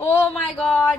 O my God,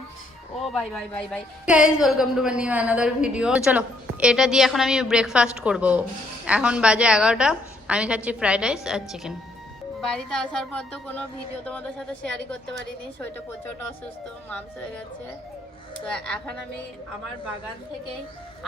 oh bye bye bye bye guys, welcome to my new another video. চলো এটা দিয়ে এখন আমি ব্রেকফাস্ট করব। এখন বাজে 11টা, আমি খাচ্ছি ফ্রাইড রাইস আর চিকেন। বাড়িতে আসার পর তো কোনো ভিডিও তোমাদের সাথে শেয়ারই করতে পারিনি, শরীরটা প্রচণ্ড অসুস্থ, মামস হয়ে গেছে। তো এখন আমি আমার বাগান থেকে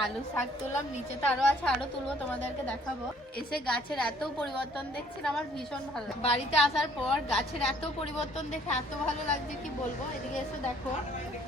আলু শাক তুললাম, নিচে তো আরো আছে, আরো তুলবো, তোমাদেরকে দেখাবো। এসে গাছের এত পরিবর্তন দেখছি না, আমার ভীষণ ভালো। বাড়িতে আসার পর গাছের এত পরিবর্তন দেখে এত ভালো লাগছে কি বলবো। এদিকে এসে দেখো,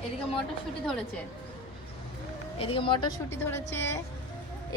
এদিকে মটরশুঁটি ধরেছে, এদিকে মটরশুঁটি ধরেছে,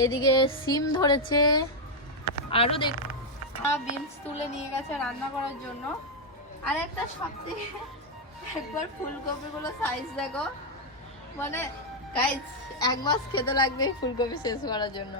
এদিকে সিম ধরেছে, আরো দেখ বিনস তুলে নিয়ে গেছে রান্না করার জন্য। আর একটা সবথেকে একবার ফুলকপিগুলো সাইজ দেখো, মানে গাইস 1 মাস খেতে লাগবে ফুলকপি শেষ করার জন্য।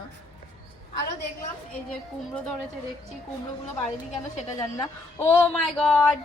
আরো দেখলাম এই যে কুমড়ো ধরেছে, দেখছি কুমড়োগুলো বাড়িনি কেন সেটা জানি না। ও my God,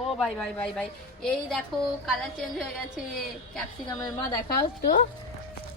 oh bye bye bye by. এই দেখো কালার চেঞ্জ হয়ে গেছে ক্যাপসিকামের, মা দেখাও একটু,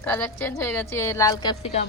কালার চেঞ্জ হয়ে গেছে, লাল ক্যাপসিকাম।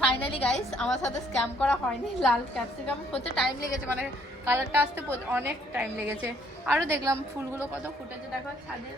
ফাইনালি গাইস আমার সাথে স্ক্যাম করা হয়নি, লাল ক্যাপসিকাম হতে টাইম লেগেছে, মানে কালারটা আসতে অনেক টাইম লেগেছে। আরও দেখলাম ফুলগুলো কত ফুটেছে, দেখো ছাদের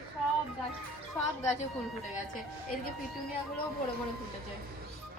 সব গাছে ফুল ফুটে গেছে। এদিকে পিটুনিয়াগুলোও ভরে ভরে ফুটেছে।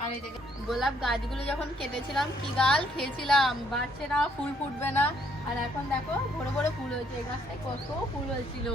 আর এদিকে গোলাপ গাছগুলো যখন কেটেছিলাম কি গাল খেয়েছিলাম, বাড়ছে না, ফুল ফুটবে না, আর এখন দেখো ভরে ভরে ফুল হয়েছে। এই গাছটায় কত ফুল হয়েছিল,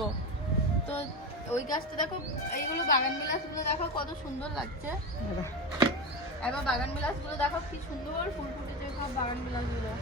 তো ওই গাছটা দেখো, এইগুলো বাগান বিলাসগুলো দেখো কত সুন্দর লাগছে। এবার বাগান বিলাসগুলো দেখো কি সুন্দর ফুল ফুটেছে, সব বাগান বিলাসগুলো।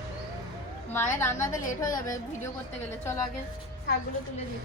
মায়ের রান্নাতে লেট হয়ে যাবে ভিডিও করতে গেলে, চলো আগে শাকগুলো তুলে দিই।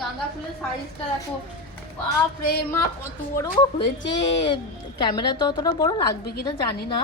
গাঁদা ফুলের সাইজটা দেখো, বাপরে মা কত বড় হয়েছে। ক্যামেরা তো অতটা বড় লাগবে কিনা জানি না,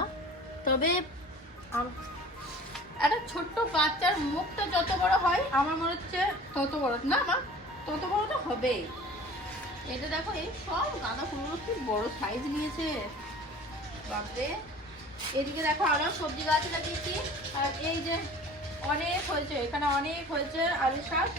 তবে একটা ছোট্ট বাচ্চার মুখটা যত বড় হয় আমার মনে হচ্ছে তত বড় না, মা তত বড় তো হবেই। এটা দেখো এই সব গাঁদা ফুলগুলো কি বড় সাইজ নিয়েছে, বাপরে। এদিকে দেখো আরো সবজি গাছ লাগিয়েছি, আর এই যে অনেক হয়েছে, এখানে অনেক হয়েছে আলু শাক।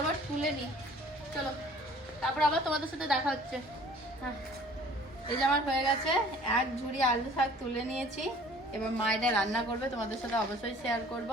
আবার তুলে নি, চলো তারপর আবার তোমাদের সাথে দেখা হচ্ছে। হ্যাঁ, এই যে আমার হয়ে গেছে 1 ঝুড়ি আলু শাক তুলে নিয়েছি। এবার মায়েরা রান্না করবে, তোমাদের সাথে অবশ্যই শেয়ার করব।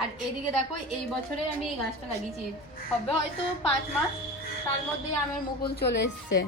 আর এদিকে দেখো এই বছরে আমি এই গাছটা লাগিয়েছি, হবে হয়তো 5 মাস, তার মধ্যেই আমের মুকুল চলে এসছে।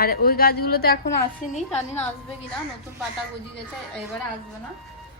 আর ওই গাছগুলোতে এখনো আসেনি, জানি না আসবে কিনা, নতুন পাতা গজিয়ে গেছে, এবারে আসবে না।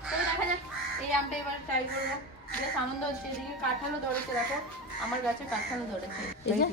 তবে দেখা যাক, এই আমটা এবার ট্রাই করবো, বেশ আনন্দ হচ্ছে। এদিকে কাঁঠালও ধরেছে, দেখো আমার গাছে কাঁঠালও ধরেছে, এই যে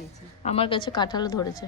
আমার কাছে কাঁঠালও ধরেছে।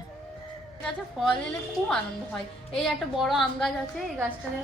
গাছে ফল এলে খুব আনন্দ হয়। এই একটা বড় আম গাছ আছে, এই গাছটাতে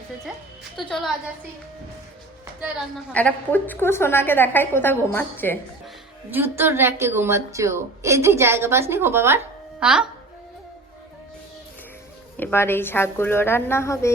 এসেছে। তো চলো আজ আসি, একটা পুচকু সোনাকে দেখাই কোথায় ঘুমাচ্ছে, জুতোর র্যাকে ঘুমাচ্ছ। এই তুই জায়গা পাসনি খো বাবার, হ্যাঁ। এবার এই শাকগুলো রান্না হবে।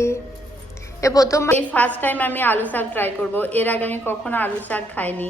প্রথম এই ফার্স্ট টাইম আমি আলু শাক ট্রাই করব। এর আগে আমি কখনো আলু শাক খাইনি,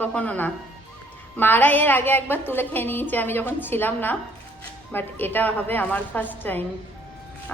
কখনো না। মারা এর আগে একবার তুলে খেয়ে নিয়েছে আমি যখন ছিলাম না, বাট এটা হবে আমার ফার্স্ট টাইম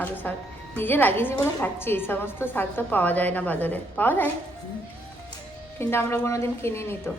আলু শাক। নিজে লাগিয়েছি বলে খাচ্ছি, এই সমস্ত শাক তো পাওয়া যায় না বাজারে, পাওয়া যায় কিন্তু আমরা কোনোদিন কিনিনি। তো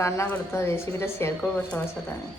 রান্না করতে হবে, রেসিপিটা শেয়ার করবো সবার সাথে আমি।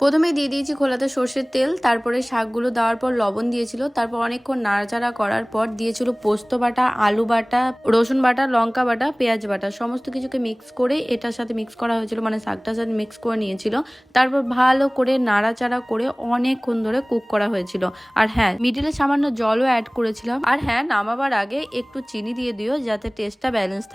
প্রথমে দিয়ে দিয়েছি খোলাতে সর্ষের তেল, তারপরে শাকগুলো দেওয়ার পর লবণ দিয়েছিল, তারপর অনেকক্ষণ নাড়াচাড়া করার পর দিয়েছিল পোস্ত বাটা, আলু বাটা, রসুন বাটা, লঙ্কা বাটা, পেঁয়াজ বাটা, সমস্ত কিছুকে মিক্স করে এটার সাথে মিক্স করা হয়েছিল, মানে শাকটার সাথে মিক্স করে নিয়েছিল। তারপর ভালো করে নাড়াচাড়া করে অনেকক্ষণ ধরে কুক করা হয়েছিল। আর হ্যাঁ, মিডিলে সামান্য জলও অ্যাড করেছিলাম। আর হ্যাঁ, নামাবার আগে একটু চিনি দিয়ে দিও যাতে টেস্টটা ব্যালেন্স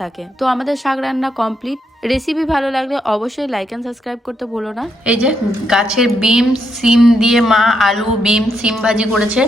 থাকে। তো আমাদের শাক রান্না কমপ্লিট। রেসিপি ভালো লাগলে অবশ্যই লাইক অ্যান্ড সাবস্ক্রাইব করতে ভুলো না। এই যে গাছের বিম সিম দিয়ে মা আলু বিম সিম ভাজি করেছে,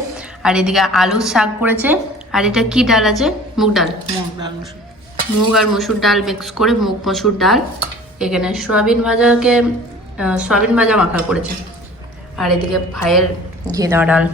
আর এদিকে আলু শাক করেছে। আর এটা কি ডাল আছে, মুগ ডাল, মুগ আর মসুর ডাল মিক্স করে, মুগ মসুর ডাল। এখানে সয়াবিন ভাজা মাখা করেছে। আর এদিকে ভাইয়ের ঘি দেওয়া ডাল,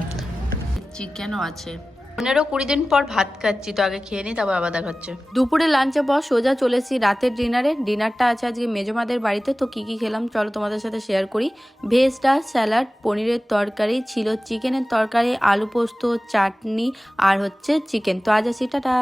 চিকেনও আছে। 15-20 দিন পর ভাত খাচ্ছি, তো আগে খেয়ে নিই, তারপর আবার দেখাচ্ছে। দুপুরে লাঞ্চের পর সোজা চলেছি রাতের ডিনারে। ডিনারটা আছে আজকে মেজমাদের বাড়িতে। তো কি কি খেলাম চলো তোমাদের সাথে শেয়ার করি। ভেজ ডাল, স্যালাড, পনিরের তরকারি ছিল, চিকেনের তরকারি, আলু পোস্ত, চাটনি আর হচ্ছে চিকেন। তো আজ আসি, টাটা।